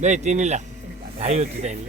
नाही तिन्हीला घाई होती त्यांनी.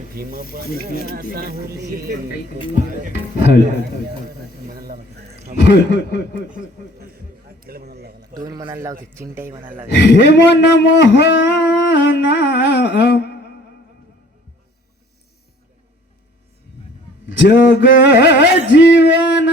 दोन म्हणायला लावते, चिंट्याही म्हणायला लावते. हे मन मोहना जग जीवन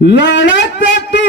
लढत तू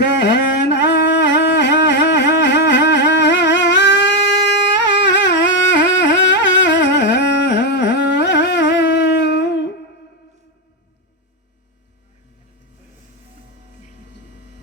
कना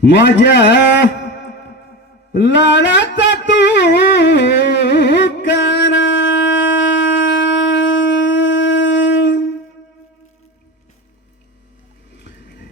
माझ्या लढत तू कना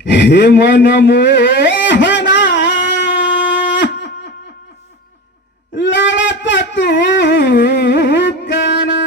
हे मन मोहना लढत तू कना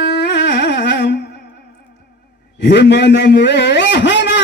हे मन मोहना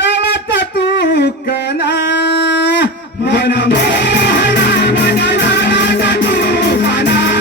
लढत तू कना मन मोहना मन लढत तू कना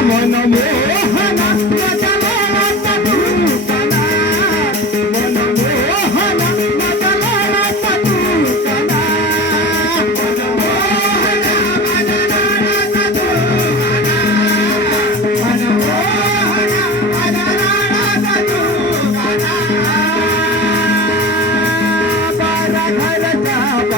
मन मोहना मन लढत तू कना मन मोहना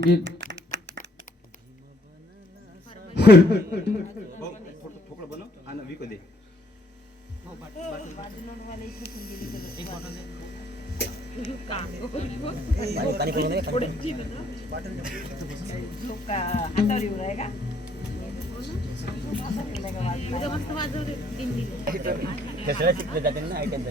गीत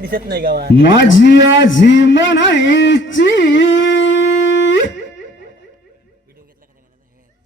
दिसत नाही गावात. माझी आजी म्हणायची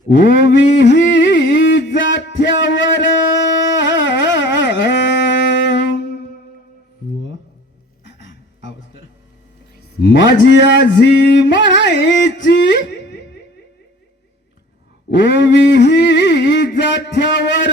उभी ही जाथ्यावर माझी आजी म्हणायची उभी ही जाथ्यावर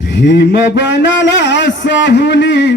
भीम बनाला साहुली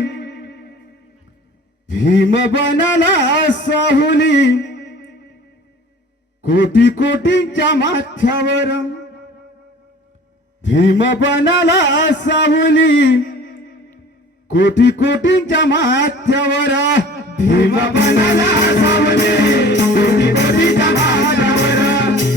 भीम बनाला साहुली कोटी कोटींच्या माथ्यावर भीम बनाला साहुली कोटी कोटींच्या माथ्यावर भीम बनाला साहुली कोटी कोटींच्या माथ्यावर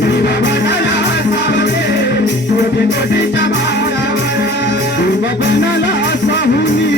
भीम बनाला साहुली कोटी कोटींच्या माथ्यावर भीम बनाला साहुली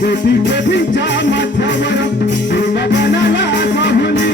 कोटी कोटींच्या माथ्यावर भीम बनाला साहुली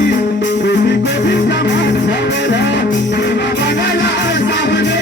कोटी कोटींच्या माथ्यावर भीम बनाला साहुली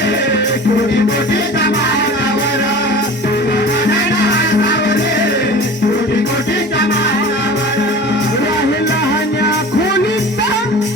कोटी कोटींच्या माथ्यावर भीम बनाला साहुली कोटी कोटींच्या माथ्यावर राहिला हन्या खोलीत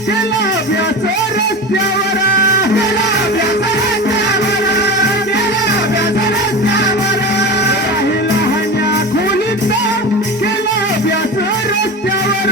केला व्यास रस्त्यावर केला व्यास रस्त्यावर केला व्यास रस्त्यावर राहिला हन्या खोलीत केला व्यास रस्त्यावर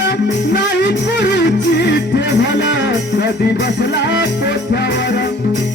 नाही गुरुची ठेवल कधी बसला पोथ्यावर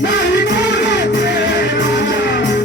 नाही गुरुचे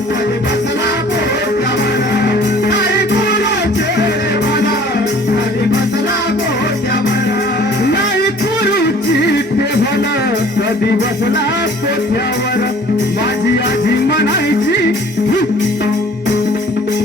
कधी बसला पोथ्यावर नाही गुरुचे कधी बसला पोथ्यावर नाही गुरुची ठेवल कधी बसला पोथ्यावर माझी आजी म्हणायची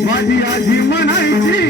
माझी आजी म्हणायची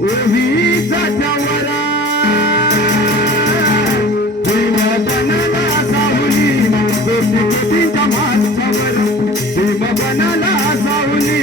उभी जात्यावर भीम बनाला साहुली कोटी कोटींच्या माथ्यावर भीम बनाला साहुली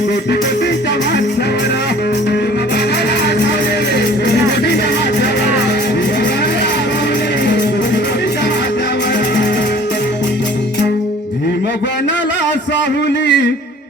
कोटी कोटींच्या माथ्यावर भीम बनाला साहुली कोटी कोटींच्या माथ्यावर भीम बनाला साहुली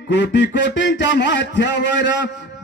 कोटी कोटींच्या माथ्यावर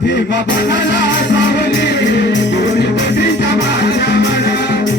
भीम बनाला साहुली कोटी कोटींच्या माथ्यावर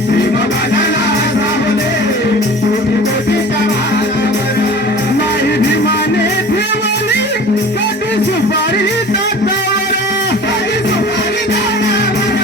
भीम बनाला साहुली कोटी कोटींच्या माथ्यावर नाही भीमाने ठेवली कधी सुपारी दातावर कधी सुपारी दातावर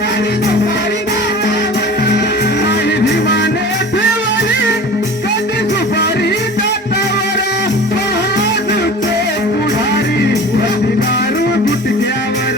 कधी सुपारी दातावर नाही भीमाने ठेवली कधी सुपारी दातावर महादूतचे पुढारी कधी दारू गुटक्यावर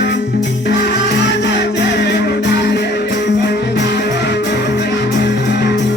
महादूतचे पुढारी कधी दारू गुटक्यावर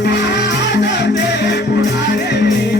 महादूतचे पुढारी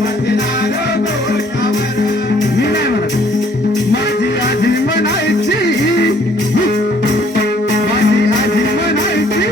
कधी दारू गुटक्यावर मी नाही म्हणत माझी आजी म्हणायची माझी आजी म्हणायची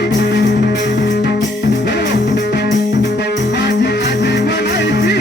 माझी आजी म्हणायची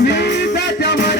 मी त्याच्यावर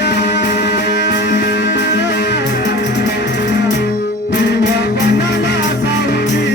भीम बनाला साहुली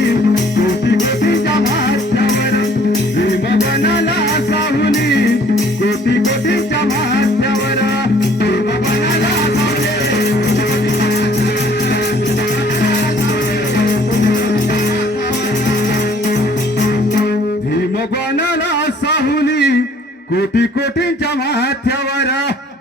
कोटी कोटीच्या माथ्यावर भीम बनाला साहुली कोटी कोटीच्या माथ्यावर भीम बनाला भीम बनाला साहुली कोटी कोटींच्या माथ्यावर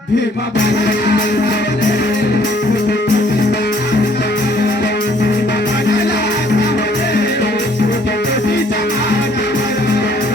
भीम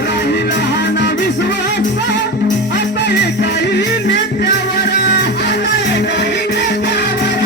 राहिला हा ना विश्वास आता हे काही नेत्यावर आता हे काही नेत्यावर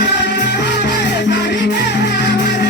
आता हे काही नेत्यावर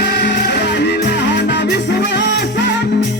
राहिला हा ना विश्वास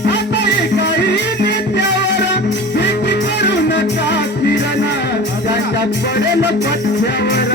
आता हे काही नेत्यावर भेटी करून का फिरला त्यांच्या पडेल पथ्यावर